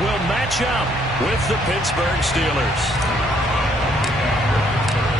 will match up with the Pittsburgh Steelers.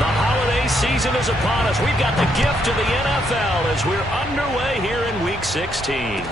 The holiday season is upon us. We've got the gift of the NFL as we're underway here in Week 16.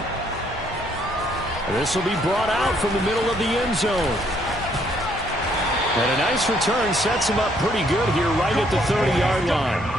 This will be brought out from the middle of the end zone. And a nice return sets him up pretty good here right at the 30-yard line.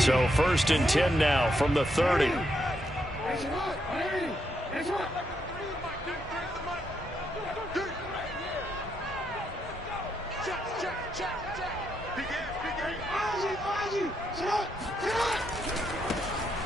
So 1st and 10 now from the 30.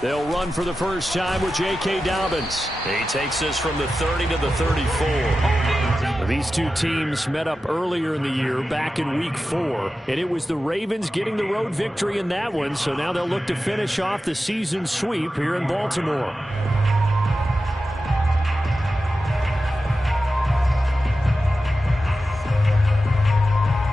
They'll run for the first time with J.K. Dobbins. He takes this from the 30 to the 34. These two teams met up earlier in the year, back in Week 4, and it was the Ravens getting the road victory in that one, so now they'll look to finish off the season sweep here in Baltimore.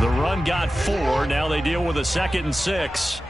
The run got 4. Now they deal with a 2nd and 6.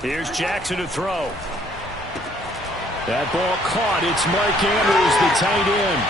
Here's Jackson to throw. That ball caught. It's Mark Andrews, the tight end.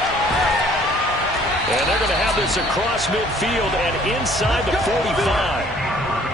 And they're going to have this across midfield and inside the 45.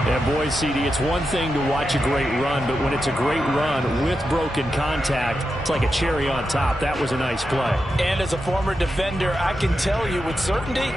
Yeah, boy, CD, it's one thing to watch a great run, but when it's a great run with broken contact, it's like a cherry on top. That was a nice play. And as a former defender, I can tell you with certainty,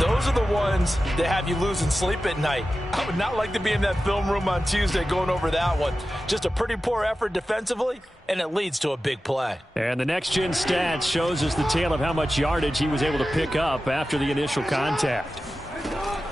those are the ones that have you losing sleep at night. I would not like to be in that film room on Tuesday going over that one. Just a pretty poor effort defensively, and it leads to a big play. And the next-gen stats shows us the tale of how much yardage he was able to pick up after the initial contact.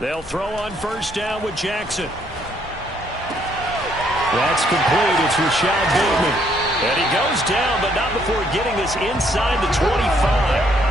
They'll throw on first down with Jackson. That's complete. It's Rashad Bateman. And he goes down, but not before getting this inside the 25.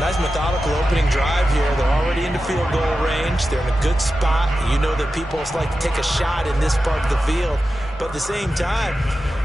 Nice methodical opening drive here. They're already into field goal range. They're in a good spot. You know that people like to take a shot in this part of the field. But at the same time,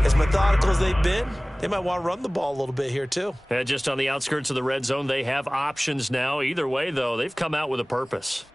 as methodical as they've been, they might want to run the ball a little bit here too. And just on the outskirts of the red zone, they have options now. Either way, though, they've come out with a purpose.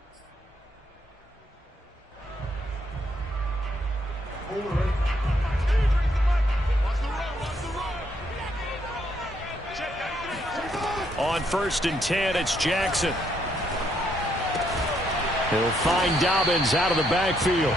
On 1st and 10, it's Jackson. He'll find Dobbins out of the backfield.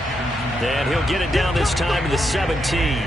And he'll get it down this time to the 17.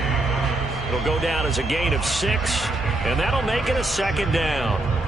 It'll go down as a gain of 6, and that'll make it a 2nd down.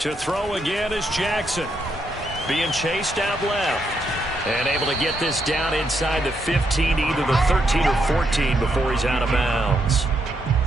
To throw again is Jackson. Being chased out left. And able to get this down inside the 15, either the 13 or 14 before he's out of bounds.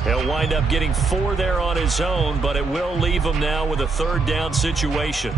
He'll wind up getting 4 there on his own, but it will leave him now with a 3rd down situation.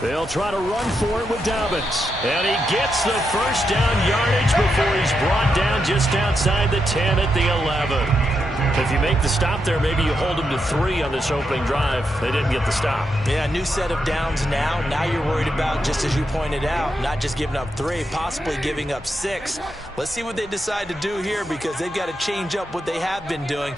They'll try to run for it with Dobbins. And he gets the first down yardage before he's brought down just outside the 10 at the 11. If you make the stop there, maybe you hold him to 3 on this opening drive. They didn't get the stop. Yeah, new set of downs now. Now you're worried about, just as you pointed out, not just giving up 3, possibly giving up 6. Let's see what they decide to do here because they've got to change up what they have been doing.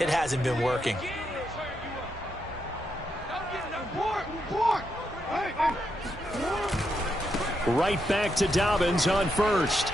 It hasn't been working. Right back to Dobbins on first.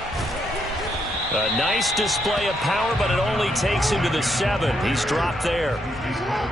A nice display of power, but it only takes him to the 7. He's dropped there.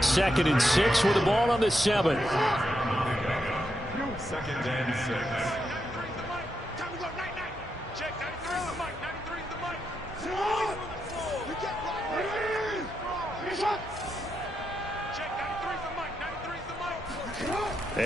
2nd and 6 with the ball on the 7. 2nd and 6.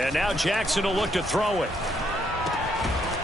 And now Jackson will look to throw it.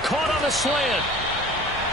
Caught on the slant.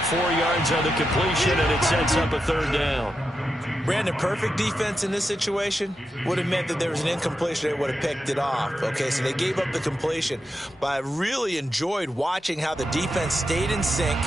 4 yards on the completion, and it sets up a third down. Brandon, perfect defense in this situation would have meant that there was an incompletion. They would have picked it off. Okay, so they gave up the completion. But I really enjoyed watching how the defense stayed in sync,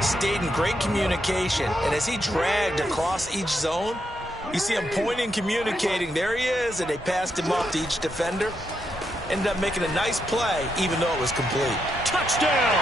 stayed in great communication. And as he dragged across each zone, you see him pointing, communicating. There he is, and they passed him off to each defender. Ended up making a nice play, even though it was complete. Touchdown!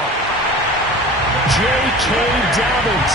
J.K. Dobbins,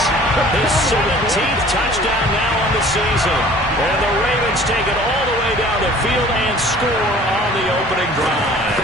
his 17th touchdown now on the season. And the Ravens take it all the way down the field and score on the opening drive.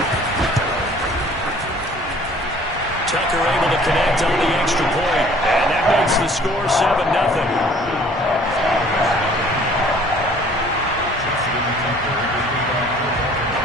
Tucker able to connect on the extra point, and that makes the score 7-0.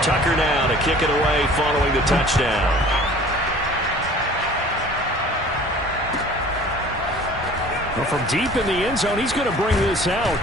Tucker now to kick it away following the touchdown. Well, from deep in the end zone, he's going to bring this out.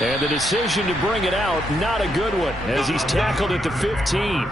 And the decision to bring it out, not a good one, as he's tackled at the 15.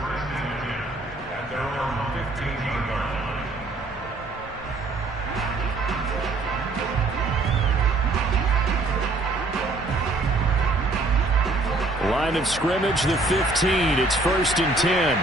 Line of scrimmage, the 15. It's 1st and 10.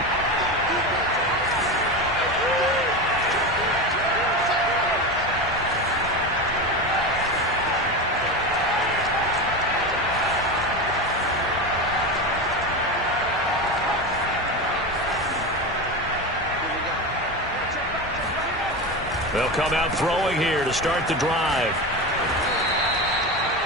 They'll come out throwing here to start the drive.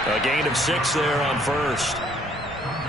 A gain of 6 there on first.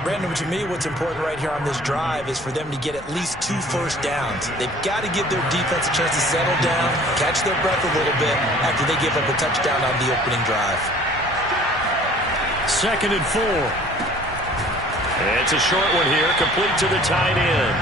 Brandon, to me, what's important right here on this drive is for them to get at least 2 first downs. They've got to give their defense a chance to settle down, catch their breath a little bit after they give up a touchdown on the opening drive. 2nd and 4. It's a short one here, complete to the tight end.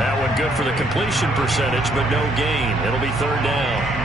That one good for the completion percentage, but no gain. It'll be 3rd down.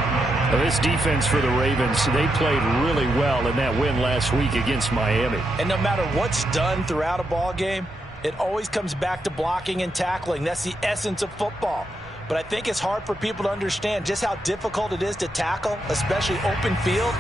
Well, this defense for the Ravens, they played really well in that win last week against Miami. And no matter what's done throughout a ball game, it always comes back to blocking and tackling. That's the essence of football. But I think it's hard for people to understand just how difficult it is to tackle, especially open field.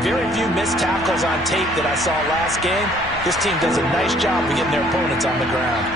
Very few missed tackles on tape that I saw last game. This team does a nice job of getting their opponents on the ground.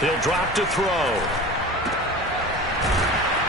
He'll drop to throw.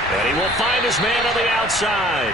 And he will find his man on the outside.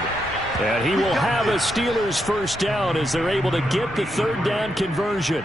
And he will have a Steelers first down as they're able to get the 3rd down conversion.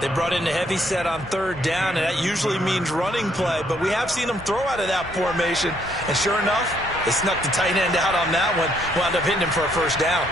They brought in the heavy set on 3rd down, and that usually means running play. But we have seen them throw out of that formation. And sure enough, they snuck the tight end out on that one. Wound up hitting him for a first down.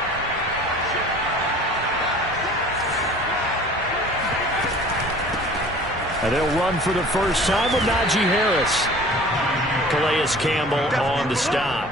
And they'll run for the first time with Najee Harris. Calais Campbell on the stop.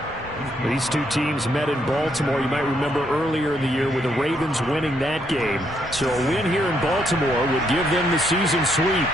These two teams met in Baltimore. You might remember earlier in the year with the Ravens winning that game. So a win here in Baltimore would give them the season sweep.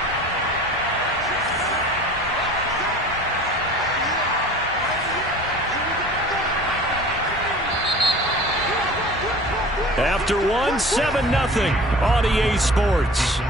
After one, 7-0 on EA Sports.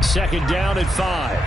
Second down at 5.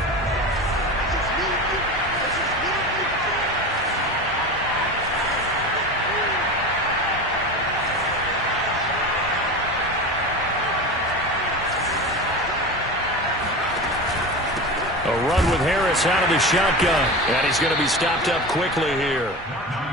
A run with Harris out of the shotgun. And he's going to be stopped up quickly here.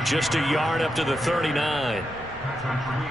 Just a yard up to the 39.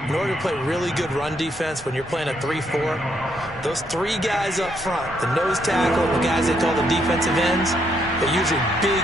In order to play really good run defense when you're playing a 3-4, those 3 guys up front, the nose tackle, the guys they call the defensive ends, they're usually big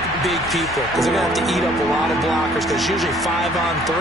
people because they're going to have to eat up a lot of blockers because usually 5 on 3.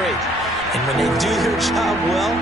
And when they do their job well,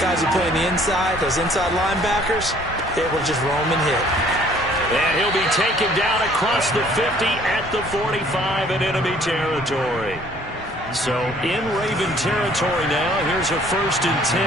guys who play on the inside, those inside linebackers, they're able to just roam and hit. And he'll be taken down across the 50 at the 45 in enemy territory. So in Raven territory now. Here's a 1st and 10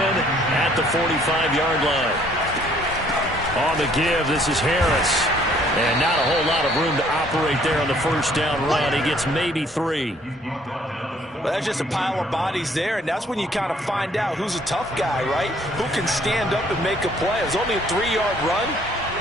at the 45-yard line. On the give, this is Harris. And not a whole lot of room to operate there on the first down run. He gets maybe 3. Well, that's just a pile of bodies there, and that's when you kind of find out who's a tough guy, right? Who can stand up and make a play. It was only a 3-yard run,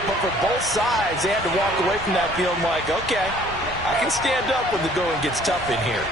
but for both sides, they had to walk away from that feeling like, okay, I can stand up when the going gets tough in here.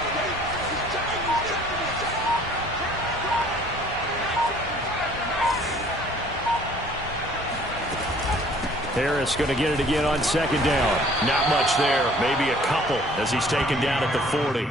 Harris going to get it again on second down. Not much there. Maybe a couple as he's taken down at the 40.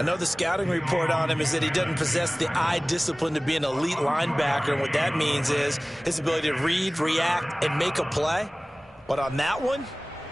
Another scouting report on him is that he doesn't possess the eye discipline to be an elite linebacker. And what that means is his ability to read, react, and make a play. But on that one,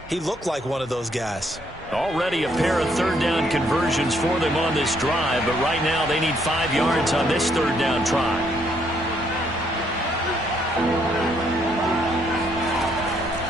he looked like one of those guys. Already a pair of third down conversions for them on this drive, but right now they need 5 yards on this third down try.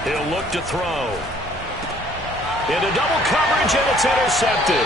He'll look to throw. Into double coverage, and it's intercepted.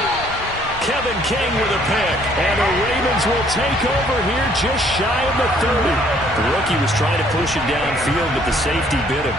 Kevin King with a pick. And the Ravens will take over here just shy of the 30. The rookie was trying to push it downfield, but the safety bit him.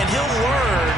And he'll learn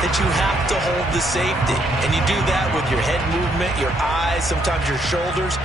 that you have to hold the safety. And you do that with your head movement, your eyes, sometimes your shoulders.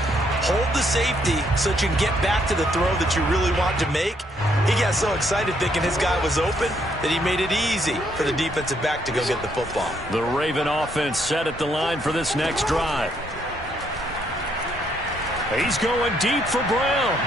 Hold the safety so that you can get back to the throw that you really want to make. He got so excited thinking his guy was open that he made it easy for the defensive back to go get the football. The Raven offense set at the line for this next drive. He's going deep for Brown.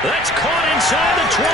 That's caught inside the 20.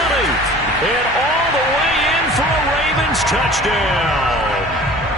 And all the way in for a Ravens touchdown.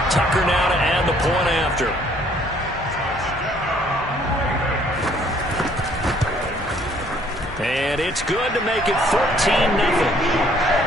Tucker now to add the point after. And it's good to make it 14-0.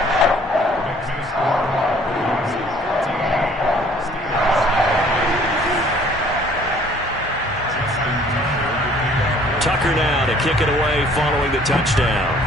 Tucker now to kick it away following the touchdown.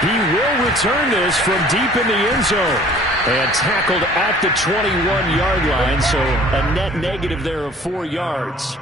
He will return this from deep in the end zone. And tackled at the 21-yard line, so a net negative there of 4 yards.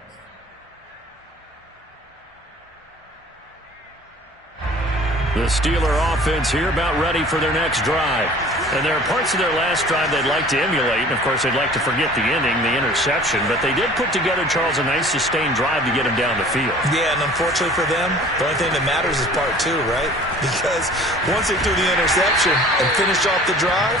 The Steeler offense here about ready for their next drive. And there are parts of their last drive they'd like to emulate. And, of course, they'd like to forget the inning, the interception. But they did put together, Charles, a nice sustained drive to get him down the field. Yeah, and unfortunately for them, the only thing that matters is part 2, right? Because once they threw the interception and finished off the drive,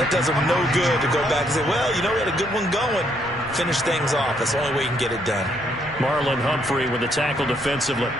that does them no good to go back and say, well, you know, we had a good one going. Finish things off. That's the only way you can get it done. Marlon Humphrey with the tackle defensively.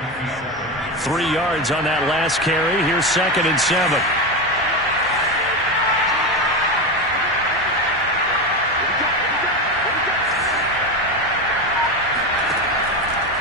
3 yards on that last carry. Here's 2nd and 7.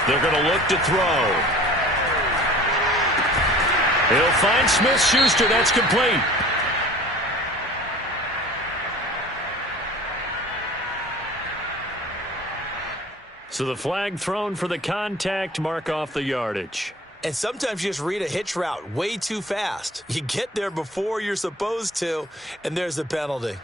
They're going to look to throw. He'll find Smith-Schuster. That's complete. So the flag thrown for the contact, mark off the yardage. And sometimes you just read a hitch route way too fast. You get there before you're supposed to, and there's the penalty.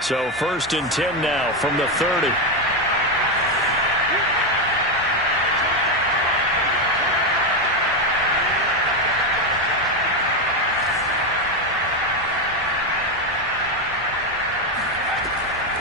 So 1st and 10 now from the 30.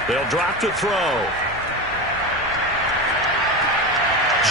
They'll drop to throw.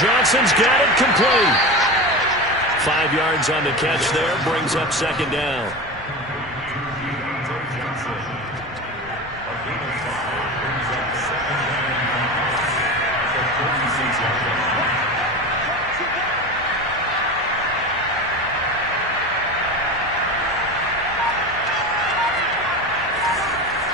Johnson's got it complete. 5 yards on the catch there, brings up 2nd down.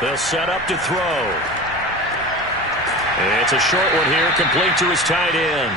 They'll set up to throw. It's a short one here, complete to his tight end.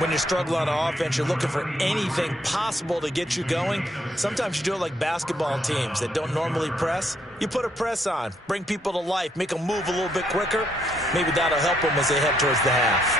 When you're struggling on offense, you're looking for anything possible to get you going. Sometimes you do it like basketball teams that don't normally press. You put a press on, bring people to life, make them move a little bit quicker. Maybe that'll help them as they head towards the half.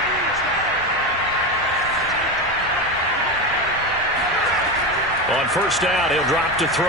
On 1st down, he'll drop to throw.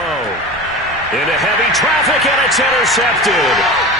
Into heavy traffic, and it's intercepted.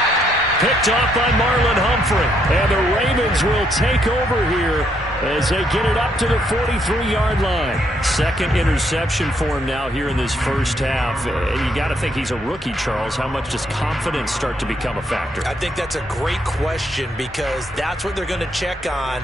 Picked off by Marlon Humphrey. And the Ravens will take over here as they get it up to the 43-yard line. Second interception for him now here in this first half. You got to think he's a rookie, Charles. How much does confidence start to become a factor? I think that's a great question because that's what they're going to check on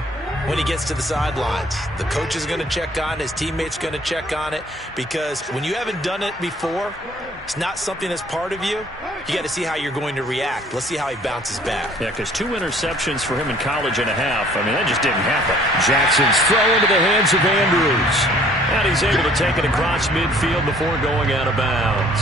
when he gets to the sidelines. The coach is going to check on it. His teammates going to check on it because when you haven't done it before, it's not something that's part of you. You got to see how you're going to react. Let's see how he bounces back. Yeah, because 2 interceptions for him in college and a half. I mean, that just didn't happen. Jackson's throw into the hands of Andrews. And he's able to take it across midfield before going out of bounds.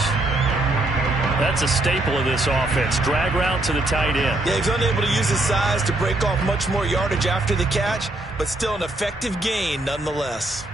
That's a staple of this offense. Drag route to the tight end. Yeah, he's unable to use his size to break off much more yardage after the catch, but still an effective gain nonetheless.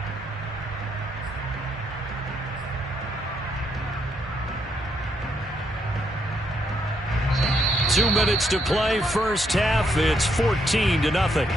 Two minutes to play, first half. It's 14-0.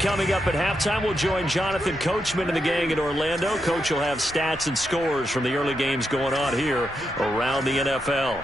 Coming up at halftime, we'll join Jonathan Coachman and the gang in Orlando. Coach will have stats and scores from the early games going on here around the NFL.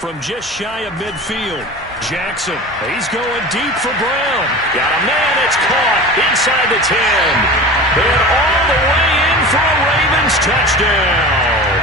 From just shy of midfield, Jackson. He's going deep for Brown. Got a man. It's caught inside the 10. And all the way in for a Ravens touchdown.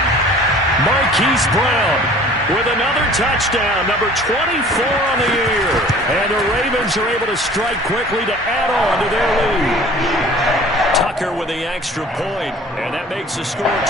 Marquise Brown with another touchdown, number 24 on the year. And the Ravens are able to strike quickly to add on to their lead. Tucker with the extra point, and that makes the score 21-0.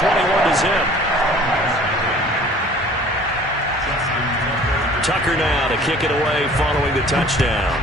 Tucker now to kick it away following the touchdown.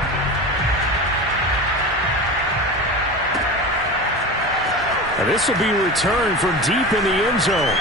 And this will be returned from deep in the end zone.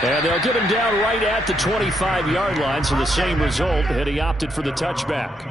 And they'll get him down right at the 25-yard line, so the same result, and he opted for the touchback.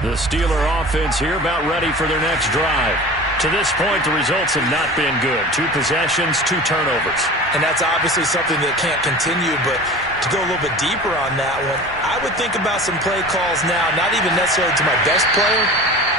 The Steeler offense here about ready for their next drive. To this point, the results have not been good. 2 possessions, 2 turnovers. And that's obviously something that can't continue, but to go a little bit deeper on that one, I would think about some play calls now, not even necessarily to my best player,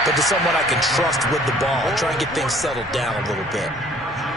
but to someone I can trust with the ball. Try and get things settled down a little bit.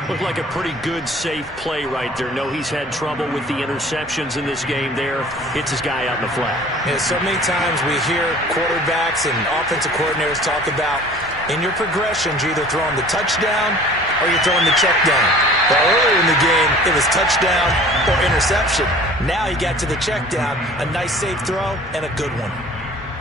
Looked like a pretty good, safe play right there. No, he's had trouble with the interceptions in this game there. Hits his guy out in the flat. Yeah, so many times we hear quarterbacks and offensive coordinators talk about in your progressions, you're either throwing the touchdown or you're throwing the check down. But earlier in the game, it was touchdown or interception. Now you got to the check down, a nice safe throw, and a good one.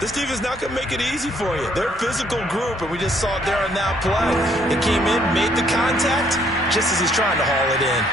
This team is not going to make it easy for you. They're a physical group, and we just saw it there on that play. It came in, made the contact, just as he's trying to haul it in.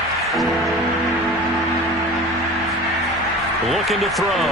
Looking to throw.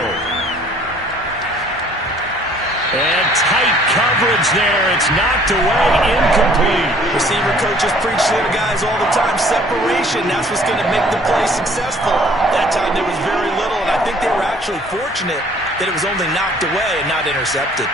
And tight coverage there. It's knocked away, incomplete. Receiver coaches preach to their guys all the time. Separation, that's what's going to make the play successful. That time there was very little, and I think they were actually fortunate that it was only knocked away and not intercepted.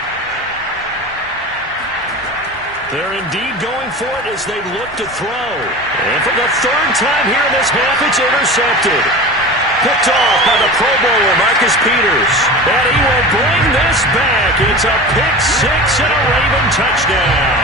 They're indeed going for it as they look to throw. And for the 3rd time here in this half, it's intercepted. Picked off by the Pro Bowler, Marcus Peters. And he will bring this back. It's a pick-6 and a Raven touchdown.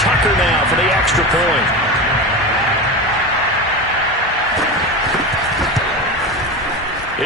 Tucker now for the extra point.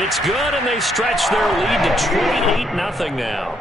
It's good, and they stretch their lead to 28-0 now.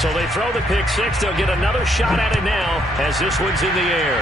So they throw the pick-6. They'll get another shot at it now as this one's in the air.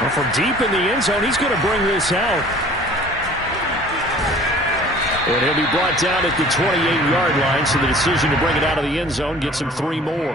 Well, from deep in the end zone, he's going to bring this out. And he'll be brought down at the 28-yard line, so the decision to bring it out of the end zone gets him 3 more.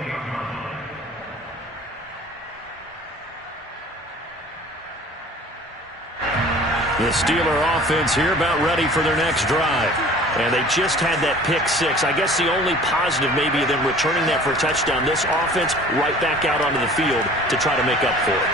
The Steeler offense here about ready for their next drive. And they just had that pick-6. I guess the only positive maybe of them returning that for a touchdown. This offense right back out onto the field to try to make up for it.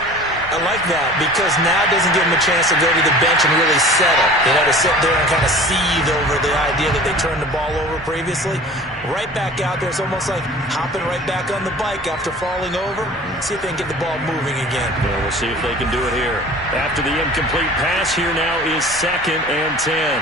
I like that because now it doesn't give him a chance to go to the bench and really settle. To sit there and kind of seethe over the idea that they turned the ball over previously. Right back out there. It's almost like hopping right back on the bike after falling over. See if they can get the ball moving again. Yeah, we'll see if they can do it here. After the incomplete pass, here now is 2nd and 10.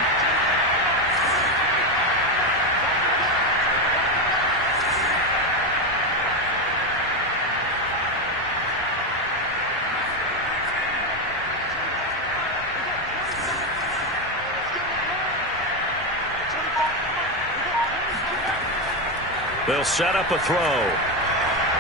They'll set up a throw.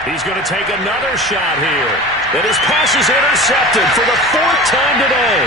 He's going to take another shot here. And his pass is intercepted for the 4th time today.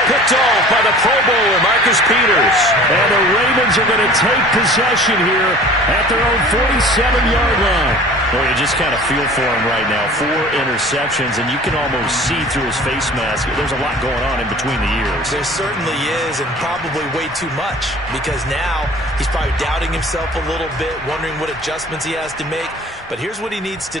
Picked off by the Pro Bowler, Marcus Peters. And the Ravens are going to take possession here at their own 47-yard line. Well, you just kind of feel for him right now. 4 interceptions, and you can almost see through his face mask. There's a lot going on in between the ears. There certainly is, and probably way too much, because now he's probably doubting himself a little bit, wondering what adjustments he has to make. But here's what he needs to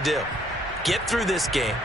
do. Get through this game.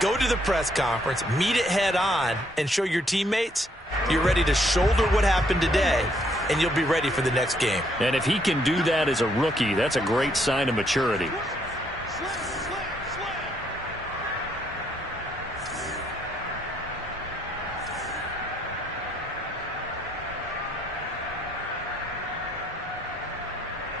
Go to the press conference, meet it head on, and show your teammates you're ready to shoulder what happened today, and you'll be ready for the next game. And if he can do that as a rookie, that's a great sign of maturity.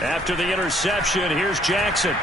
After the interception, here's Jackson.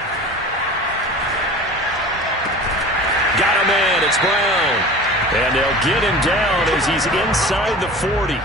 Got him in. It's Brown. And they'll get him down as he's inside the 40.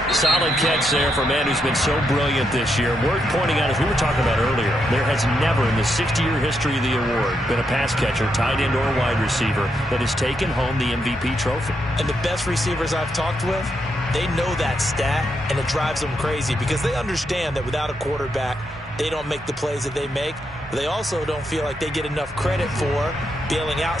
Solid catch there for a man who's been so brilliant this year. Worth pointing out, as we were talking about earlier, there has never in the 60-year history of the award been a pass catcher, tight end, or wide receiver that has taken home the MVP trophy. And the best receivers I've talked with, they know that stat, and it drives them crazy because they understand that without a quarterback, they don't make the plays that they make. They also don't feel like they get enough credit for bailing out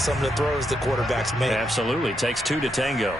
some of the throws the quarterbacks make. Absolutely. Takes 2 to tango.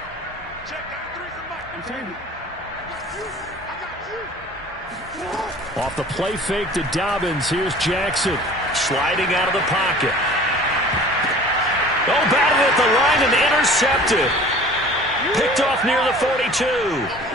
Off the play fake to Dobbins, here's Jackson. Sliding out of the pocket. Oh, batted at the line and intercepted. Picked off near the 42.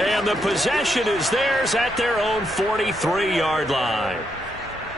And the possession is theirs at their own 43-yard line.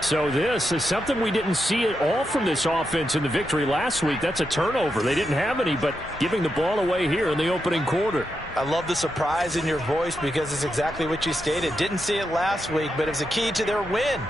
So this is something we didn't see at all from this offense in the victory last week. That's a turnover. They didn't have any, but giving the ball away here in the opening quarter. I love the surprise in your voice because it's exactly what you stated. Didn't see it last week, but it was a key to their win.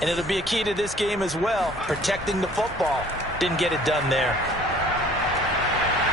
And it'll be a key to this game as well, protecting the football. Didn't get it done there.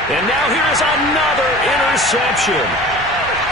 And now here is another interception.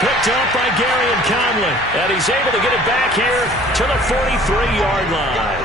Picked up by Gary and Conley. And he's able to get it back here to the 43-yard line.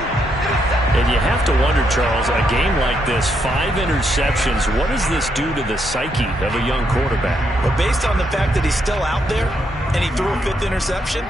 And you have to wonder, Charles, a game like this, 5 interceptions, what does this do to the psyche of a young quarterback? Well, based on the fact that he's still out there and he threw a 5th interception,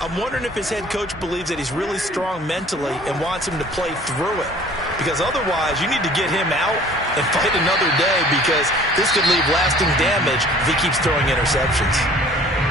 I'm wondering if his head coach believes that he's really strong mentally and wants him to play through it. Because otherwise, you need to get him out and fight another day because this could leave lasting damage if he keeps throwing interceptions.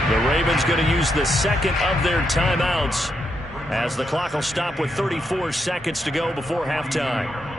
The Ravens going to use the second of their timeouts as the clock will stop with 34 seconds to go before halftime.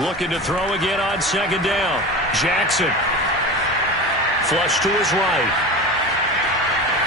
Looking to throw again on second down. Jackson. Flush to his right.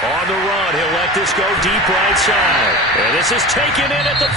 On the run, he'll let this go deep right side. And this is taken in at the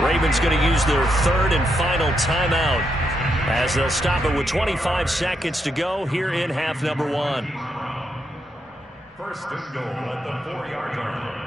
5. Ravens going to use their 3rd and final timeout as they'll stop it with 25 seconds to go here in half number 1. First and goal at the 4-yard line.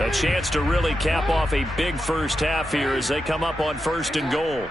A chance to really cap off a big first half here as they come up on 1st and goal.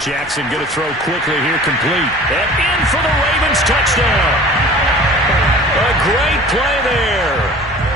Jackson going to throw quickly here, complete. And in for the Ravens touchdown. A great play there.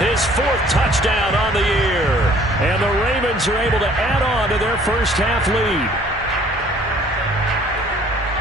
His 4th touchdown on the year. And the Ravens are able to add on to their first half lead.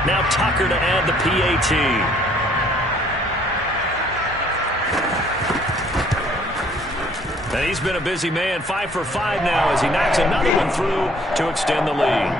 Now Tucker to add the PAT. And he's been a busy man, 5 for 5 now as he knocks another one through to extend the lead.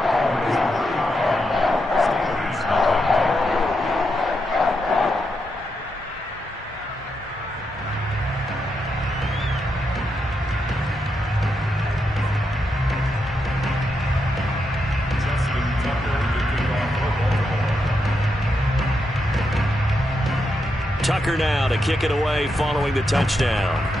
Tucker now to kick it away following the touchdown.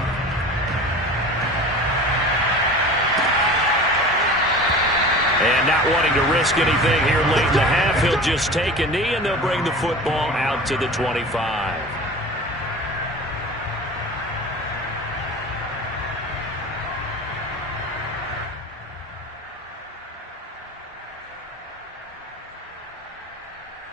And not wanting to risk anything here late in the half, he'll just take a knee and they'll bring the football out to the 25.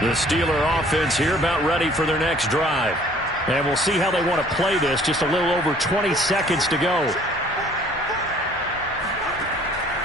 The Steeler offense here about ready for their next drive. And we'll see how they want to play this. Just a little over 20 seconds to go.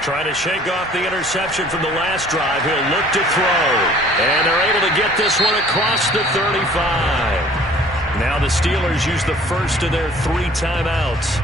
Trying to shake off the interception from the last drive. He'll look to throw. And they're able to get this one across the 35. Now the Steelers use the first of their 3 timeouts,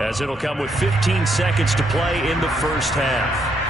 as it'll come with 15 seconds to play in the first half.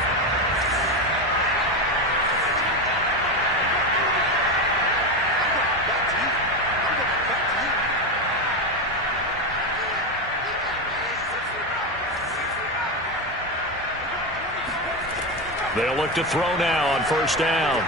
They'll look to throw now on 1st down.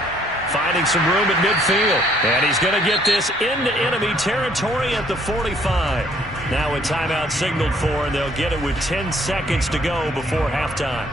Finding some room at midfield. And he's going to get this into enemy territory at the 45. Now a timeout signaled for, and they'll get it with 10 seconds to go before halftime.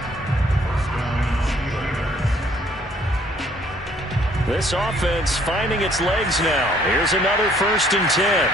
This offense finding its legs now. Here's another 1st and 10.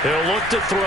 He'll look to throw.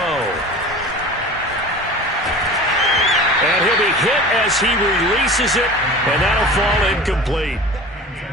And he'll be hit as he releases it, and that'll fall incomplete.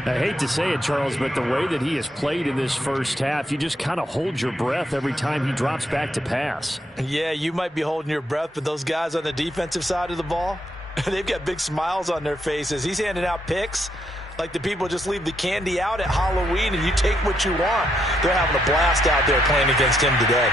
I hate to say it, Charles, but the way that he has played in this first half, you just kind of hold your breath every time he drops back to pass. Yeah, you might be holding your breath, but those guys on the defensive side of the ball, they've got big smiles on their faces. He's handing out picks like the people just leave the candy out at Halloween and you take what you want. They're having a blast out there playing against him today.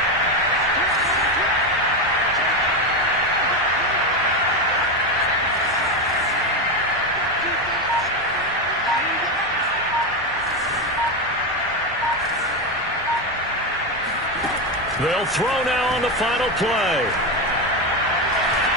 They'll throw now on the final play.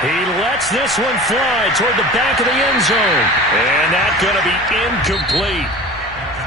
He lets this one fly toward the back of the end zone. And that's going to be incomplete.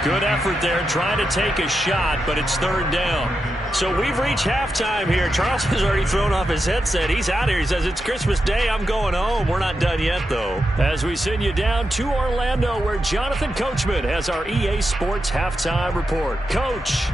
Good effort there trying to take a shot, but it's 3rd down. So we've reached halftime here. Charles has already thrown off his headset. He's out here. He says, it's Christmas Day. I'm going home. We're not done yet, though. As we send you down to Orlando, where Jonathan Coachman has our EA Sports halftime report. Coach.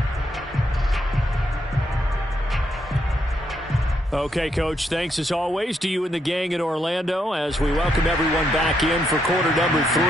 Okay, Coach, thanks as always to you and the gang in Orlando as we welcome everyone back in for quarter number 3.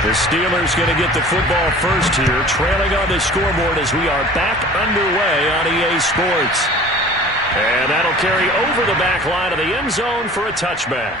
The Steelers going to get the football first here, trailing on the scoreboard as we are back underway on EA Sports. And that'll carry over the back line of the end zone for a touchback.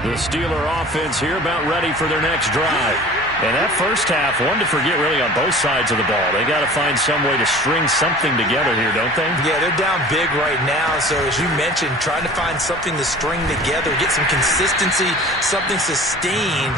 The Steeler offense here about ready for their next drive. And that first half, one to forget really on both sides of the ball. They got to find some way to string something together here, don't they? Yeah, they're down big right now. So as you mentioned, trying to find something to string together, get some consistency, something sustained,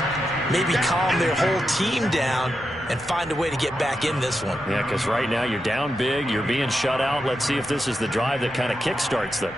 maybe calm their whole team down and find a way to get back in this one. Yeah, because right now you're down big, you're being shut out. Let's see if this is the drive that kind of kickstarts them.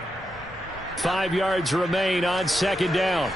5 yards remain on 2nd down.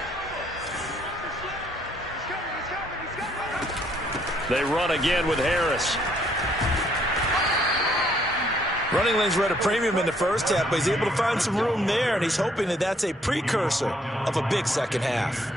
They run again with Harris. Running lanes were at a premium in the first half, but he's able to find some room there, and he's hoping that that's a precursor of a big second half.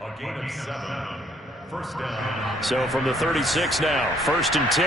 A gain of 7. First down. So from the 36 now, 1st and 10.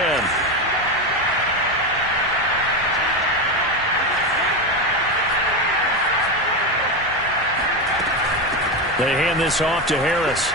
They hand this off to Harris.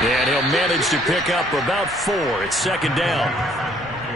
And he'll manage to pick up about 4. It's 2nd down.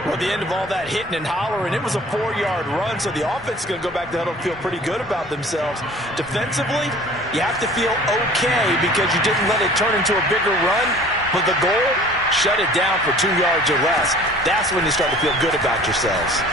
Well, at the end of all that hitting and hollering, it was a 4-yard run, so the offense is going to go back to huddle and feel pretty good about themselves. Defensively, you have to feel okay because you didn't let it turn into a bigger run, but the goal, shut it down for 2 yards or less. That's when you start to feel good about yourselves.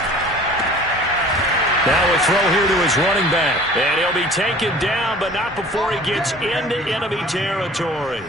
Now a throw here to his running back. And he'll be taken down, but not before he gets into enemy territory.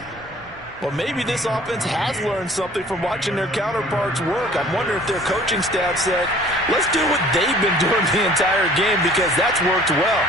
Well, maybe this offense has learned something from watching their counterparts work. I wonder if their coaching staff said, let's do what they've been doing the entire game because that's worked well.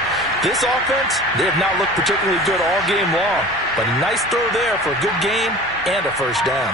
This offense, they have not looked particularly good all game long, but a nice throw there for a good gain and a first down.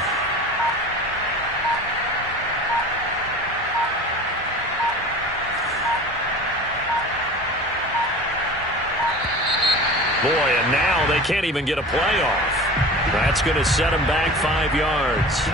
Boy, and now they can't even get a play off. That's going to set them back 5 yards.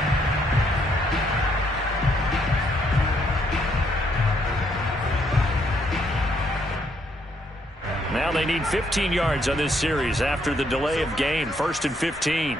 Now they need 15 yards on this series after the delay of game. 1st and 15.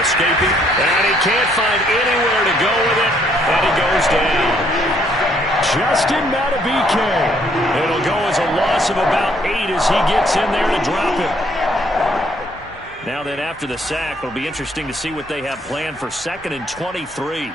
Escaping, and he can't find anywhere to go with it, and he goes down. Justin Madubuike. It'll go as a loss of about 8 as he gets in there to drop him. Now then, after the sack, it'll be interesting to see what they have planned for 2nd and 23.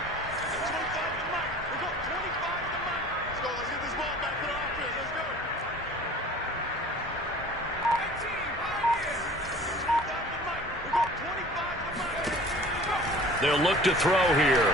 They'll look to throw here.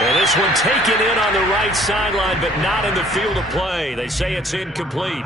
And this one taken in on the right sideline, but not in the field of play. They say it's incomplete.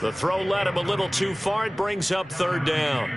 The throw led him a little too far. It brings up 3rd down.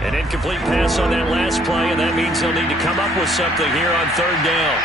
An incomplete pass on that last play, and that means they'll need to come up with something here on 3rd down.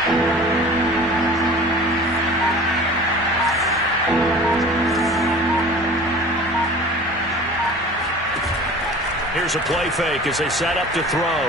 Here's a play fake as they set up to throw.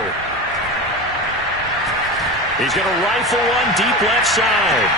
He's going to rifle one deep left side.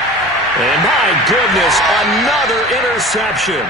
And my goodness, another interception.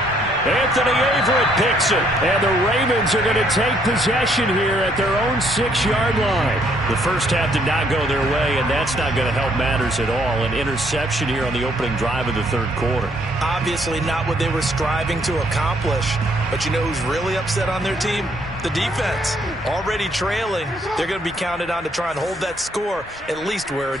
Anthony Averett picks it. And the Ravens are going to take possession here at their own 6-yard line. The first half did not go their way, and that's not going to help matters at all. An interception here on the opening drive of the 3rd quarter. Obviously not what they were striving to accomplish. But you know who's really upset on their team? The defense. Already trailing. They're going to be counted on to try and hold that score at least where it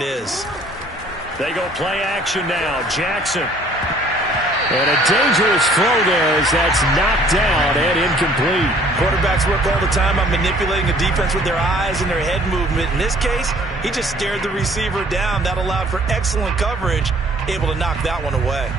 is. They go play action now. Jackson. And a dangerous throw there as that's knocked down and incomplete. Quarterbacks work all the time on manipulating the defense with their eyes and their head movement. In this case, he just stared the receiver down. That allowed for excellent coverage, able to knock that one away.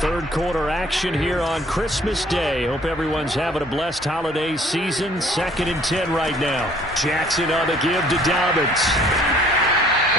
Third quarter action here on Christmas Day. Hope everyone's having a blessed holiday season. 2nd and 10 right now. Jackson on the give to Dobbins.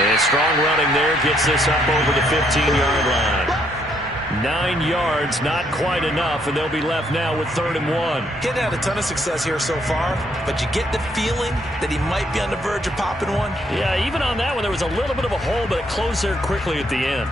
And strong running there gets this up over the 15-yard line. 9 yards, not quite enough, and they'll be left now with 3rd and 1. He's had a ton of success here so far, but you get the feeling that he might be on the verge of popping one. Yeah, even on that one, there was a little bit of a hole, but it closed there quickly at the end.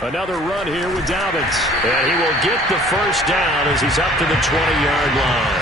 Another run here with Dobbins. And he will get the first down as he's up to the 20-yard line.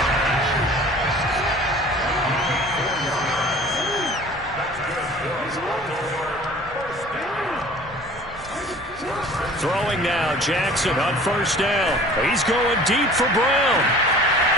Throwing now, Jackson on first down. He's going deep for Brown.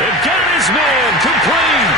And got his man complete.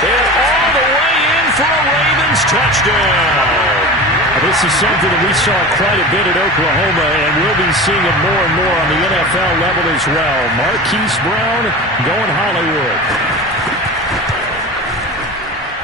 And all the way in for a Ravens touchdown. This is something that we saw quite a bit at Oklahoma, and we'll be seeing it more and more on the NFL level as well. Marquise Brown going Hollywood.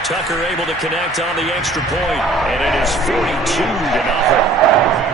Tucker able to connect on the extra point, and it is 42-0.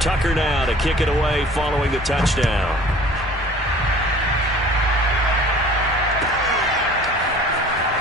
Tucker now to kick it away following the touchdown.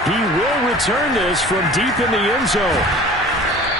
He will return this from deep in the end zone.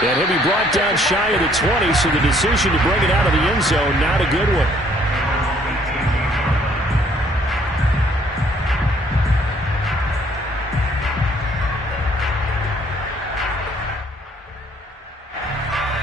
And he'll be brought down shy of the 20, so the decision to bring it out of the end zone, not a good one.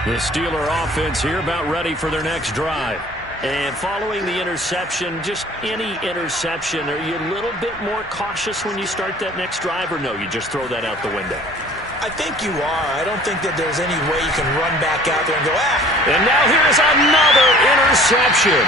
The Steeler offense here about ready for their next drive. And following the interception, just any interception, are you a little bit more cautious when you start that next drive, or no, you just throw that out the window? I think you are. I don't think that there's any way you can run back out there and go, And now here's another interception.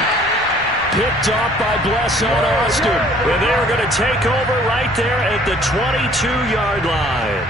Picked off by Bless on Austin. And they're going to take over right there at the 22-yard line.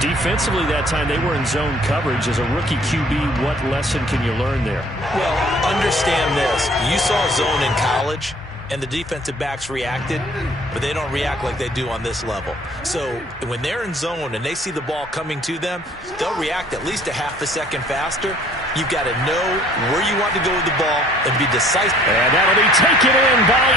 Defensively that time, they were in zone coverage. As a rookie QB, what lesson can you learn there? Well, understand this. You saw zone in college, and the defensive backs reacted, but they don't react like they do on this level. So when they're in zone and they see the ball coming to them, they'll react at least a half a second faster. You've got to know where you want to go with the ball and be decisive. And that'll be taken in by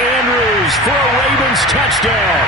Andrews for a Ravens touchdown.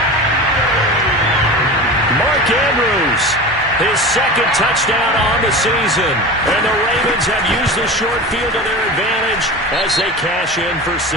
Mark Andrews, his second touchdown on the season. And the Ravens have used the short field to their advantage as they cash in for 6.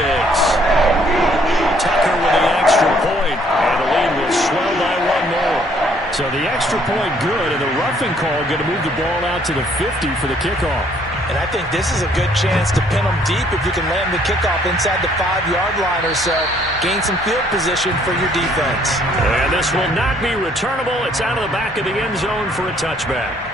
Tucker with the extra point, and the lead will swell by 1 more. So the extra point good, and the roughing call going to move the ball out to the 50 for the kickoff. And I think this is a good chance to pin them deep if you can land the kickoff inside the 5-yard line or so. Gain some field position for your defense. And this will not be returnable. It's out of the back of the end zone for a touchback.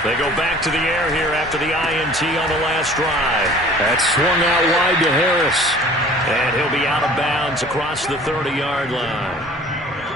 They go back to the air here after the INT on the last drive. That swung out wide to Harris. And he'll be out of bounds across the 30-yard line.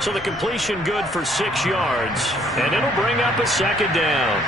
So the completion good for 6 yards. And it'll bring up a second down.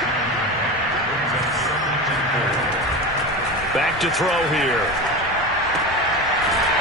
Back to throw here.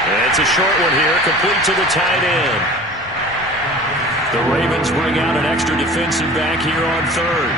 And it's a short one here, complete to the tight end. The Ravens bring out an extra defensive back here on third.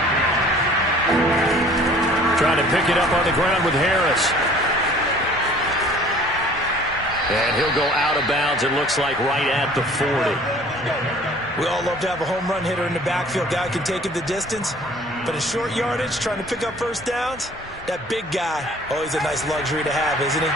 Trying to pick it up on the ground with Harris. And he'll go out of bounds, it looks like, right at the 40. We all love to have a home run hitter in the backfield. Guy can take it the distance. But in short yardage, trying to pick up first downs, that big guy, always a nice luxury to have, isn't he?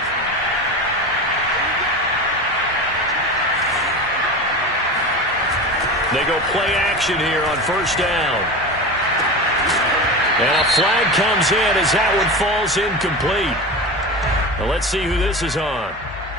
They go play action here on first down. And a flag comes in as that one falls incomplete. Now let's see who this is on.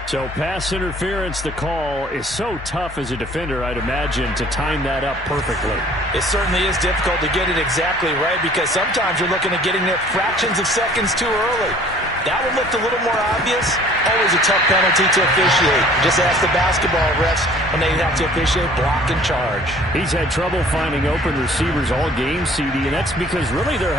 So pass interference, the call is so tough as a defender, I'd imagine, to time that up perfectly. It certainly is difficult to get it exactly right because sometimes you're looking at getting it fractions of seconds too early. That one looked a little more obvious. Always a tough penalty to officiate. Just ask the basketball refs when they have to officiate block and charge. He's had trouble finding open receivers all game, CD, and that's because really there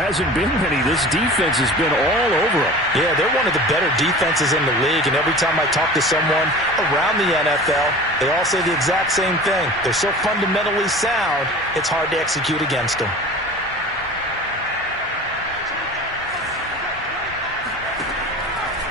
hasn't been many. This defense has been all over them. Yeah, they're one of the better defenses in the league, and every time I talk to someone around the NFL, they all say the exact same thing. They're so fundamentally sound, it's hard to execute against them.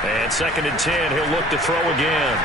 And 2nd and 10, he'll look to throw again.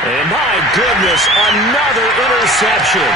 And my goodness, another interception.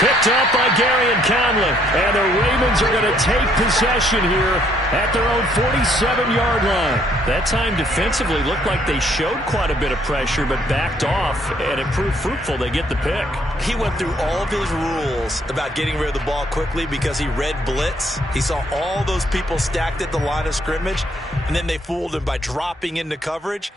Picked up by Gary and Conley. And the Ravens are going to take possession here at their own 47-yard line. That time defensively looked like they showed quite a bit of pressure but backed off, and it proved fruitful. They get the pick. He went through all of his rules about getting rid of the ball quickly because he read blitz. He saw all those people stacked at the line of scrimmage, and then they fooled him by dropping into coverage.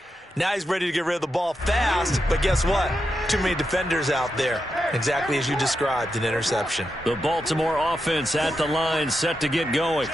Now he's ready to get rid of the ball fast, but guess what? Too many defenders out there. Exactly as you described, an interception. The Baltimore offense at the line, set to get going.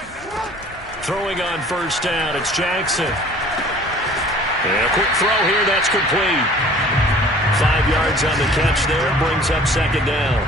Throwing on first down, it's Jackson. And a quick throw here, that's complete. 5 yards on the catch there, brings up second down.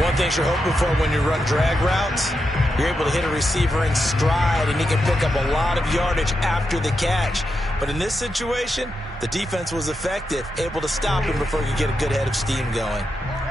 One thing you're hoping for when you run drag routes, you're able to hit a receiver in stride, and he can pick up a lot of yardage after the catch. But in this situation, the defense was effective, able to stop him before he could get a good head of steam going.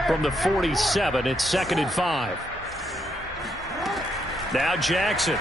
From the 47, it's 2nd and 5. Now Jackson.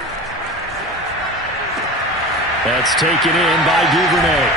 That's taken in by Duvernay.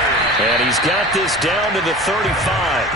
And he's got this down to the 35.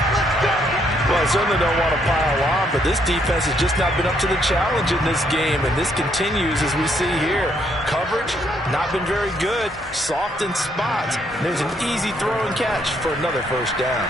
Well, I certainly don't want to pile on, but this defense has just not been up to the challenge in this game, and this continues as we see here. Coverage, not been very good, soft in spots. There's an easy throw and catch for another first down.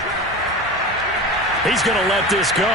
He's going to let this go.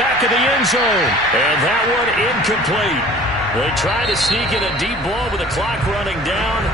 Back of the end zone. And that one incomplete. They try to sneak in a deep ball with the clock running down,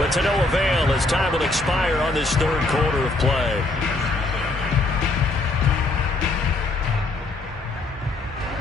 but to no avail as time will expire on this third quarter of play.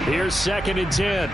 Here's 2nd and 10.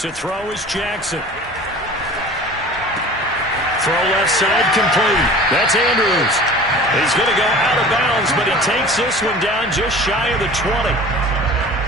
To throw is Jackson. Throw left side complete. That's Andrews. He's going to go out of bounds, but he takes this one down just shy of the 20.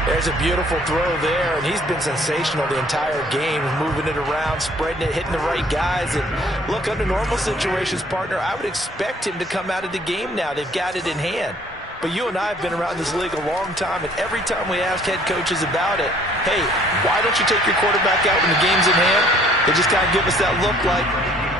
There's a beautiful throw there, and he's been sensational the entire game, moving it around, spreading it, hitting the right guys. And look, under normal situations, partner, I would expect him to come out of the game now. They've got it in hand. But you and I have been around this league a long time, and every time we ask head coaches about it, hey, why don't you take your quarterback out when the game's in hand? They just kind of give us that look like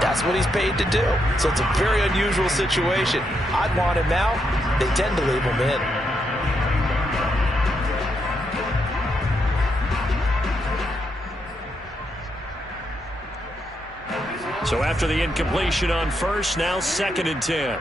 that's what he's paid to do. So it's a very unusual situation. I'd want him out. They tend to leave him in. So after the incompletion on first, now 2nd and 10.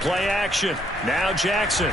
Play action. Now Jackson.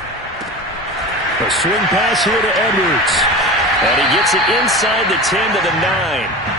A swing pass here to Edwards. And he gets it inside the 10 to the 9.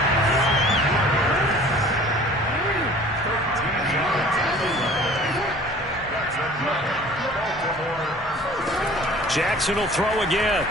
Jackson will throw again.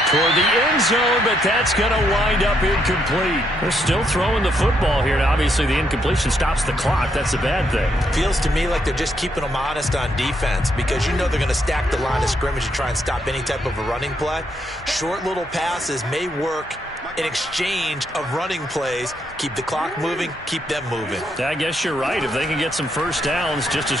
Toward the end zone, but that's going to wind up incomplete. They're still throwing the football here. Now, obviously, the incompletion stops the clock. That's a bad thing. Feels to me like they're just keeping them honest on defense because you know they're going to stack the line of scrimmage and try and stop any type of a running play. Short little passes may work in exchange of running plays. Keep the clock moving, keep them moving. I guess you're right. If they can get some first downs, just as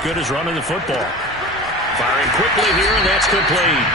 good as running the football. Firing quickly here, and that's complete.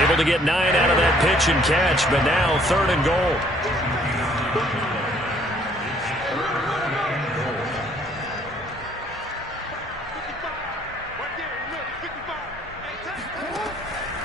Able to get 9 out of that pitch and catch, but now 3rd and goal.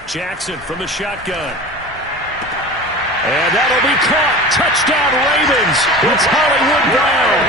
Jackson from the shotgun. And that'll be caught. Touchdown, Ravens. It's Hollywood Brown.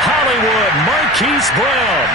Hollywood Marquise Brown.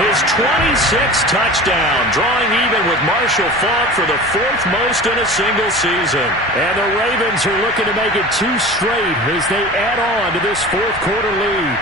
His 26th touchdown, drawing even with Marshall Faulk for the 4th most in a single season. And the Ravens are looking to make it 2 straight as they add on to this 4th quarter lead.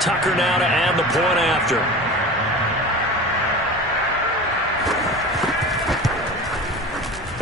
Tucker now to add the point after.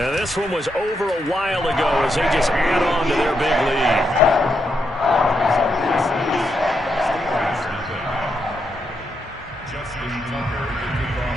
Now this one was over a while ago as they just add on to their big lead.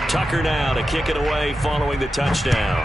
Tucker now to kick it away following the touchdown.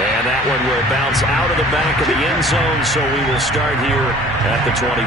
And that one will bounce out of the back of the end zone, so we will start here at the 25.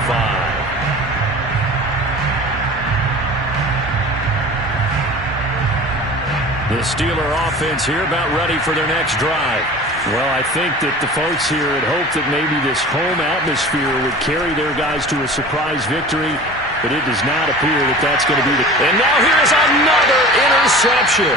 The Steeler offense here about ready for their next drive. Well, I think that the folks here had hoped that maybe this home atmosphere would carry their guys to a surprise victory, but it does not appear that that's going to be the case. And now here's another interception.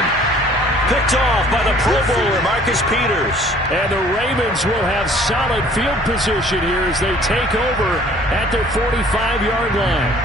Picked off by the Pro Bowler, Marcus Peters. And the Ravens will have solid field position here as they take over at their 45-yard line.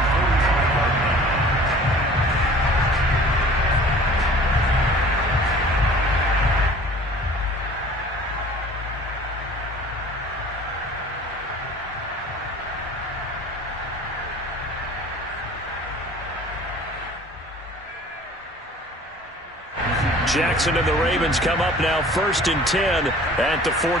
Jackson and the Ravens come up now 1st and 10 at the 45.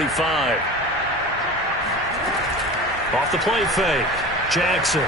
Off the play fake. Jackson.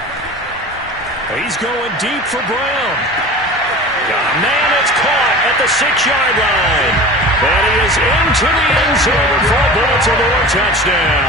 He's going deep for Brown. Got a man that's caught at the 6-yard line. And he is into the end zone for a Baltimore touchdown.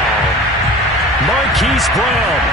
Marquise Brown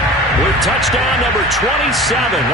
with touchdown number 27.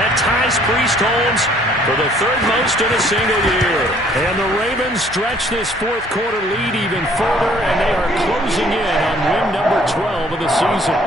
That ties Priest Holmes for the 3rd most in a single year. And the Ravens stretch this 4th quarter lead even further, and they are closing in on win number 12 of the season.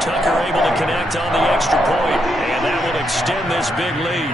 Tucker able to connect on the extra point, and that will extend this big lead.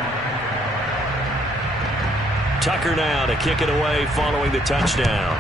Tucker now to kick it away following the touchdown.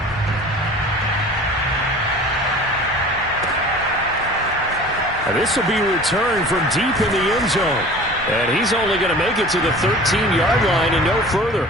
And this will be returned from deep in the end zone. And he's only going to make it to the 13-yard line and no further.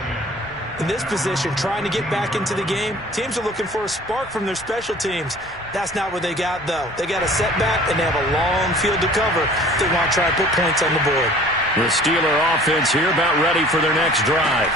In this position, trying to get back into the game, teams are looking for a spark from their special teams. That's not what they got, though. They got a setback, and they have a long field to cover if they want to try and put points on the board. The Steeler offense here about ready for their next drive.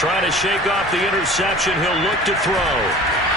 Trying to shake off the interception. He'll look to throw.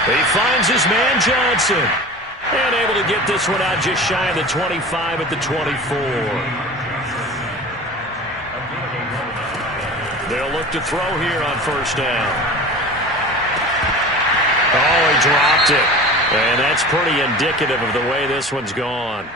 He finds his man Johnson. And able to get this one out just shy of the 25 at the 24. They'll look to throw here on 1st down. Oh, he dropped it. And that's pretty indicative of the way this one's gone.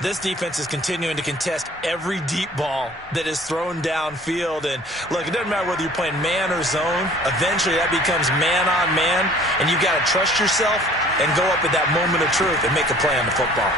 This defense is continuing to contest every deep ball that is thrown downfield. And, look, it doesn't matter whether you're playing man or zone. Eventually, that becomes man-on-man, and you've got to trust yourself and go up at that moment of truth and make a play on the football.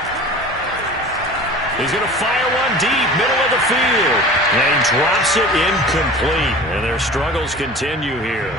He's going to fire one deep, middle of the field. And he drops it incomplete. And their struggles continue here.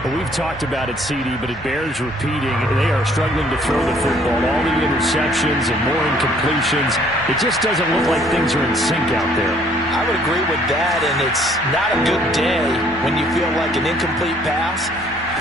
Well, we've talked about it, CD, but it bears repeating. They are struggling to throw the football. All the interceptions and more incompletions. It just doesn't look like things are in sync out there. I would agree with that, and it's not a good day when you feel like an incomplete pass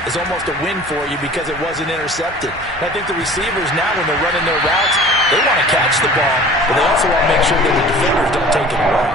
is almost a win for you because it wasn't intercepted. And I think the receivers now, when they're running their routes, they want to catch the ball, but they also want to make sure that the defenders don't take it away.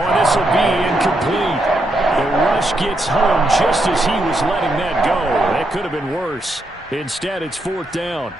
Oh, this will be incomplete. The rush gets home just as he was letting that go. That could have been worse. Instead, it's 4th down.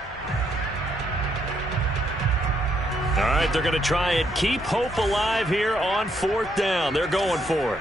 All right, they're going to try and keep hope alive here on 4th down. They're going for it.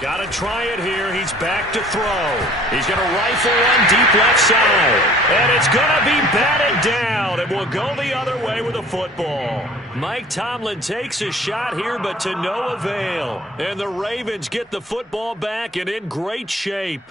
Got to try it here. He's back to throw. He's going to rifle one deep left side. And it's going to be batted down. It will go the other way with a football. Mike Tomlin takes a shot here, but to no avail. And the Ravens get the football back and in great shape.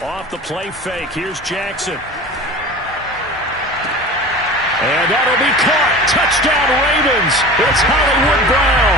Off the play fake. Here's Jackson. And that'll be caught. Touchdown, Ravens. It's Hollywood Brown.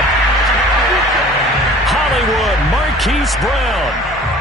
Hollywood, Marquise Brown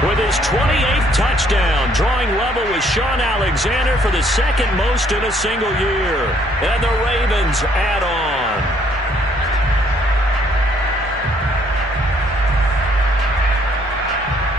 with his 28th touchdown, drawing level with Sean Alexander for the 2nd most in a single year. And the Ravens add on.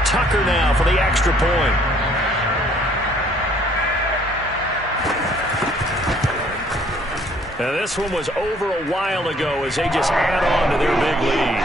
Tucker now for the extra point. Now this one was over a while ago as they just add on to their big lead.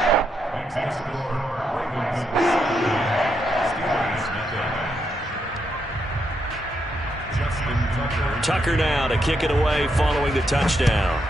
Justin Tucker Tucker now to kick it away following the touchdown.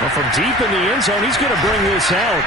Well, from deep in the end zone, he's going to bring this out.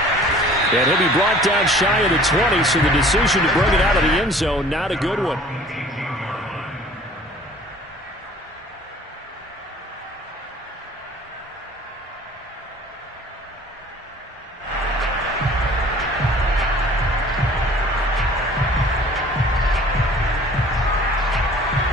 And he'll be brought down shy of the 20, so the decision to bring it out of the end zone, not a good one.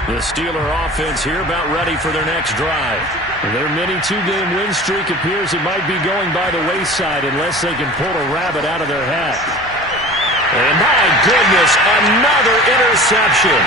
The Steeler offense here about ready for their next drive. Their mini two-game win streak appears it might be going by the wayside unless they can pull a rabbit out of their hat. And my goodness, another interception.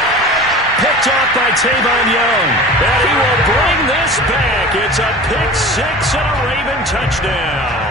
Picked off by Tavon Young. And he will bring this back. It's a pick six and a Raven touchdown.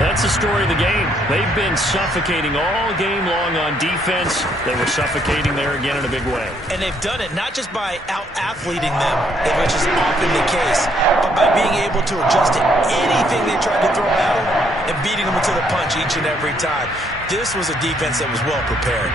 That's the story of the game. They've been suffocating all game long on defense. They were suffocating there again in a big way. And they've done it not just by out-athleting them, which is often the case, but by being able to adjust to anything they tried to throw at them and beating them to the punch each and every time. This was a defense that was well prepared.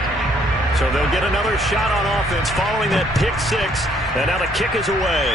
So they'll get another shot on offense following that pick six. And now the kick is away.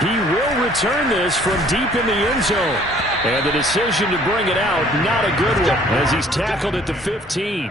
He will return this from deep in the end zone. And the decision to bring it out, not a good one, as he's tackled at the 15.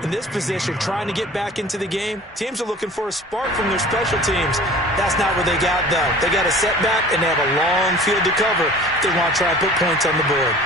In this position, trying to get back into the game, teams are looking for a spark from their special teams. That's not what they got, though. They got a setback, and they have a long field to cover if they want to try and put points on the board.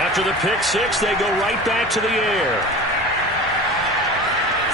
After the pick six, they go right back to the air.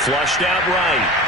Flushed out right.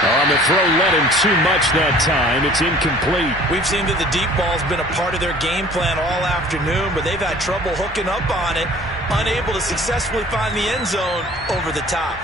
The throw led him too much that time. It's incomplete. We've seen that the deep ball's been a part of their game plan all afternoon, but they've had trouble hooking up on it, unable to successfully find the end zone over the top.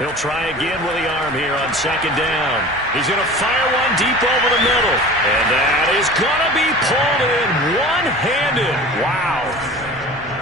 He'll try again with the arm here on second down. He's going to fire one deep over the middle. And that is going to be pulled in one-handed. Wow.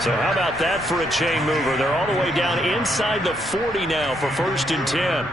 So how about that for a chain mover? They're all the way down inside the 40 now for 1st and 10.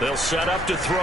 They'll set up to throw.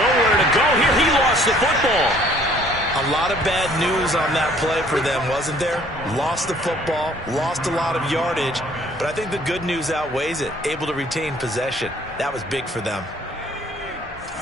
Nowhere to go here. He lost the football. A lot of bad news on that play for them, wasn't there? Lost the football, lost a lot of yardage, but I think the good news outweighs it. Able to retain possession. That was big for them.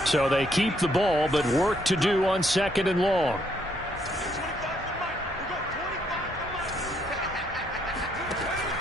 So they keep the ball, but work to do on 2nd and long.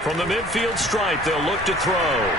From the midfield stripe, they'll look to throw.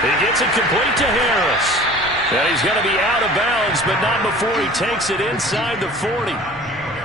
He gets it complete to Harris. And he's going to be out of bounds, but not before he takes it inside the 40.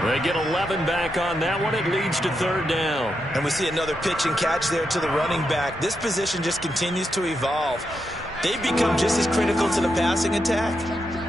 They get 11 back on that one. It leads to 3rd down. And we see another pitch and catch there to the running back. This position just continues to evolve. They've become just as critical to the passing attack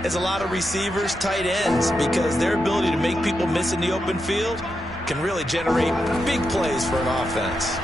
as a lot of receivers, tight ends, because their ability to make people miss in the open field can really generate big plays for an offense.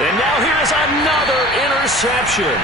And now here's another interception.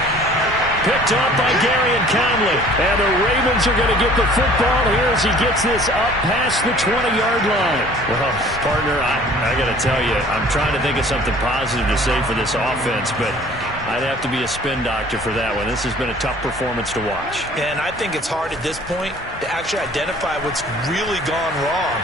Picked up by Gary and Conley. And the Ravens are going to get the football here as he gets this up past the 20-yard line. Well, partner, I got to tell you, I'm trying to think of something positive to say for this offense, but I'd have to be a spin doctor for that one. This has been a tough performance to watch. And I think it's hard at this point to actually identify what's really gone wrong.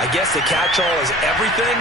I guess the catch-all is everything.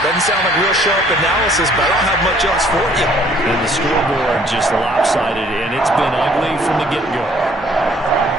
Doesn't sound like real sharp analysis, but I don't have much else for you. And the scoreboard just lopsided, and it's been ugly from the get-go.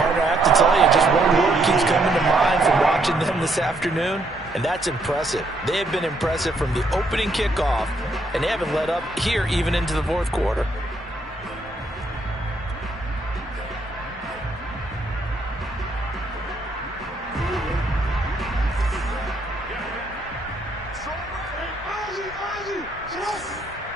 Partner, I have to tell you, just one word keeps coming to mind from watching them this afternoon, and that's impressive. They have been impressive from the opening kickoff, and they haven't let up here even into the 4th quarter.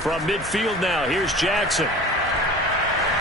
From midfield now, here's Jackson.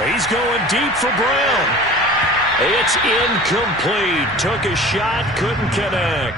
He's going deep for Brown. It's incomplete. Took a shot, couldn't connect.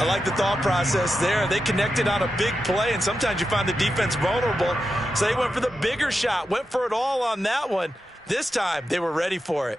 I like the thought process there. They connected on a big play, and sometimes you find the defense vulnerable. So they went for the bigger shot, went for it all on that one. This time, they were ready for it.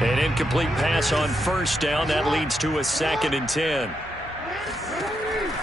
An incomplete pass on first down. That leads to a 2nd and 10.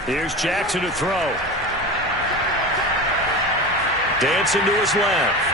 Here's Jackson to throw. Dancing to his left.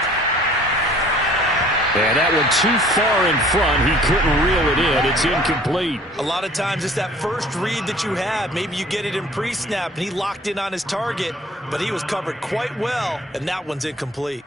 And that one too far in front. He couldn't reel it in. It's incomplete. A lot of times it's that first read that you have. Maybe you get it in pre-snap, and he locked in on his target, but he was covered quite well, and that one's incomplete.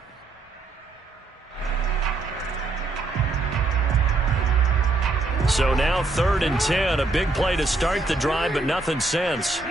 So now 3rd and 10. A big play to start the drive, but nothing since.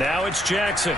Now it's Jackson.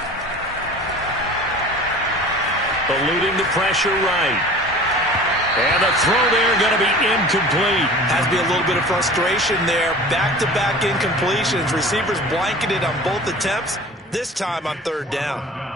Eluding the pressure right. And the throw there going to be incomplete. Has to be a little bit of frustration there. Back-to-back incompletions. Receivers blanketed on both attempts, this time on 3rd down.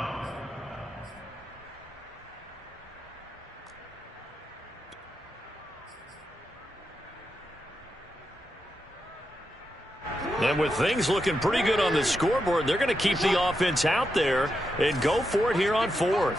And with things looking pretty good on the scoreboard, they're going to keep the offense out there and go for it here on 4th.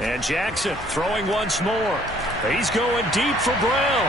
And Jackson throwing once more. He's going deep for Brown.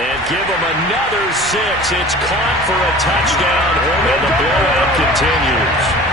And give him another 6. It's caught for a touchdown, and the blowout continues.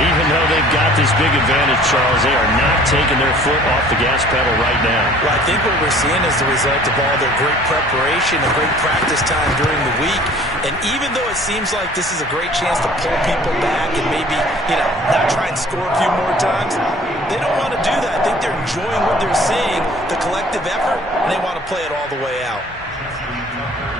Even though they've got this big advantage, Charles, they are not taking their foot off the gas pedal right now. Well, I think what we're seeing is the result of all their great preparation and great practice time during the week. And even though it seems like this is a great chance to pull people back and maybe, not try and score a few more times, they don't want to do that. I think they're enjoying what they're seeing, the collective effort, and they want to play it all the way out.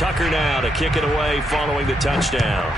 Tucker now to kick it away following the touchdown.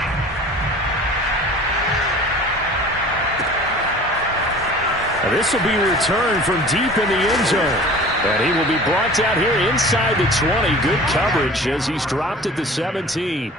This will be returned from deep in the end zone. And he will be brought down here inside the 20. Good coverage as he's dropped at the 17.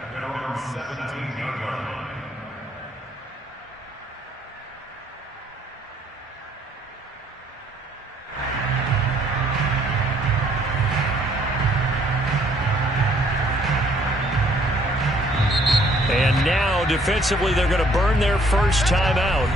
And now defensively they're going to burn their first time out.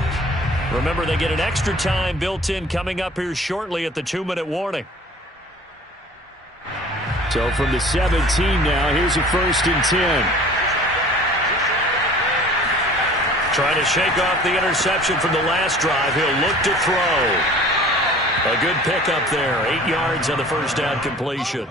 Remember, they get an extra time built in coming up here shortly at the 2-minute warning. So from the 17 now, here's a 1st and 10. Trying to shake off the interception from the last drive. He'll look to throw. A good pickup there. 8 yards on the first down completion.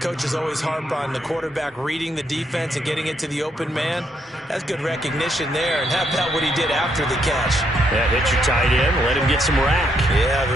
Coaches always harp on the quarterback reading the defense and getting it to the open man. That's good recognition there. And how about what he did after the catch? Yeah, hit your tight end, let him get some rack. Yeah,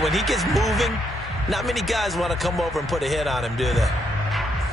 when he gets moving, not many guys want to come over and put a hit on him, do they?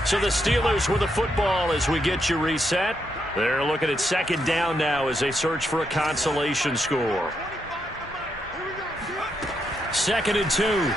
So the Steelers with the football as we get you reset. They're looking at 2nd down now as they search for a consolation score. 2nd and 2.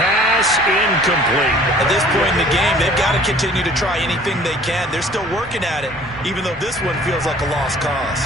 Pass incomplete. At this point in the game, they've got to continue to try anything they can. They're still working at it, even though this one feels like a lost cause.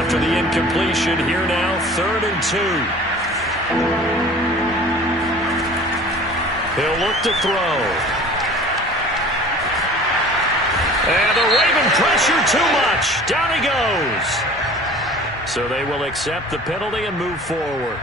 After the incompletion, here now, 3rd and 2. He'll look to throw. And the Raven pressure too much. Down he goes. So they will accept the penalty and move forward.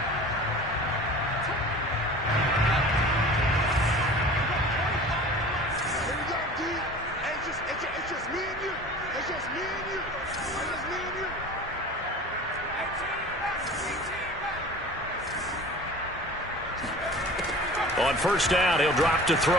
On first down, he'll drop to throw.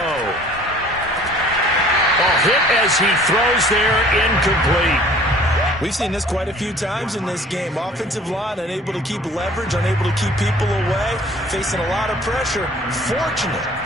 Hit as he throws there, incomplete. We've seen this quite a few times in this game. Offensive line unable to keep leverage, unable to keep people away, facing a lot of pressure.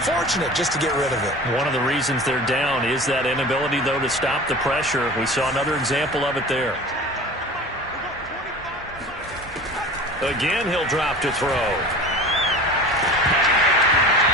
Fortunate just to get rid of it. One of the reasons they're down is that inability, though, to stop the pressure. We saw another example of it there. Again, he'll drop to throw.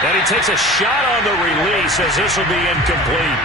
And he takes a shot on the release as this will be incomplete.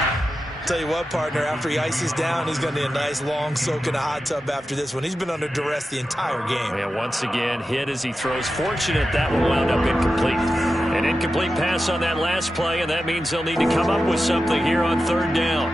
Tell you what, partner, after he ices down, he's going to need a nice long soak in a hot tub after this one. He's been under duress the entire game. And once again, hit as he throws. Fortunate that one wound up incomplete. An incomplete pass on that last play, and that means they'll need to come up with something here on third down.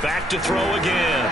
Back to throw again.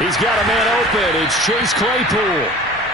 He's got a man open. It's Chase Claypool.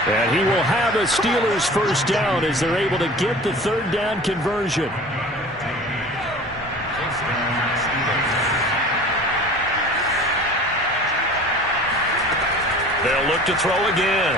And he will have a Steelers first down as they're able to get the third down conversion. They'll look to throw again.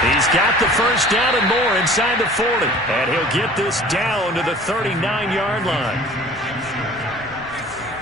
He's got the first down and more inside the 40. And he'll get this down to the 39-yard line.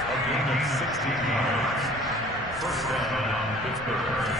A gain of 16 yards. First down, Pittsburgh.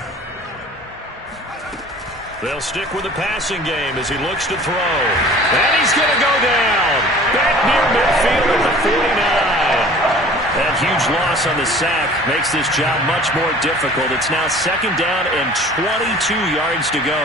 They'll stick with the passing game as he looks to throw. And he's going to go down. Back near midfield at the 49. That huge loss on the sack makes this job much more difficult. It's now second down and 22 yards to go.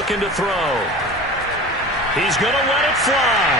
Looking to throw. He's going to let it fly.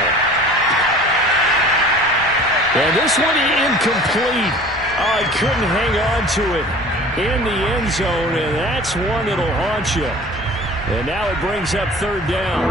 And this one incomplete. Oh, he couldn't hang on to it in the end zone, and that's one that'll haunt you. And now it brings up third down.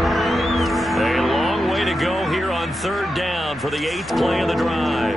A long way to go here on third down for the 8th play of the drive.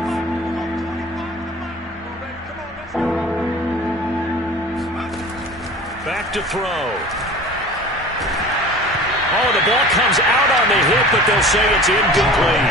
Back to throw. Oh, the ball comes out on the hit, but they'll say it's incomplete.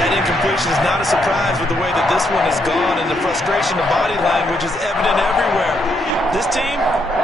That incompletion is not a surprise with the way that this one has gone, and the frustration of body language is evident everywhere. This team,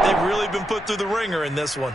they've really been put through the ringer in this one.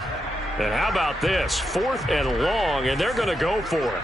And how about this? 4th and long, and they're going to go for it.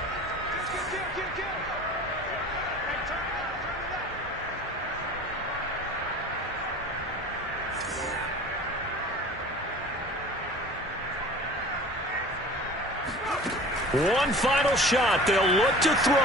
One final shot. They'll look to throw.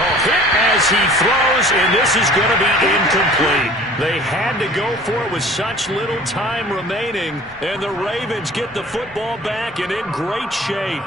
Oh, hit as he throws, and this is going to be incomplete. They had to go for it with such little time remaining, and the Ravens get the football back and in great shape.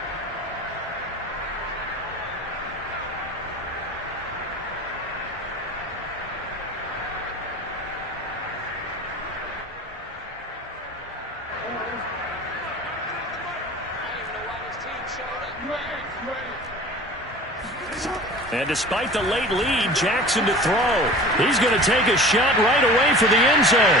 And despite the late lead, Jackson to throw. He's going to take a shot right away for the end zone.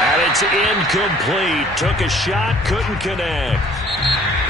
And it's incomplete. Took a shot, couldn't connect.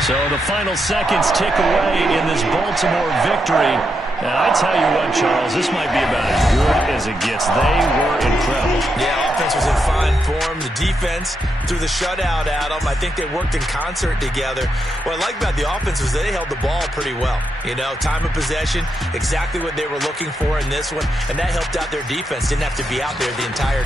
So the final seconds tick away in this Baltimore victory. And I tell you what, Charles, this might be about as good as it gets. They were incredible. Yeah, offense was in fine form. The defense threw the shutout at them. I think they worked in concert together. What I like about the offense was they held the ball pretty well. You know, time of possession, exactly what they were looking for in this one, and that helped out their defense. Didn't have to be out there the entire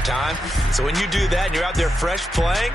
time. So when you do that and you're out there fresh playing,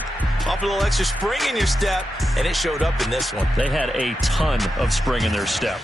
off a little extra spring in your step, and it showed up in this one. They had a ton of spring in their step.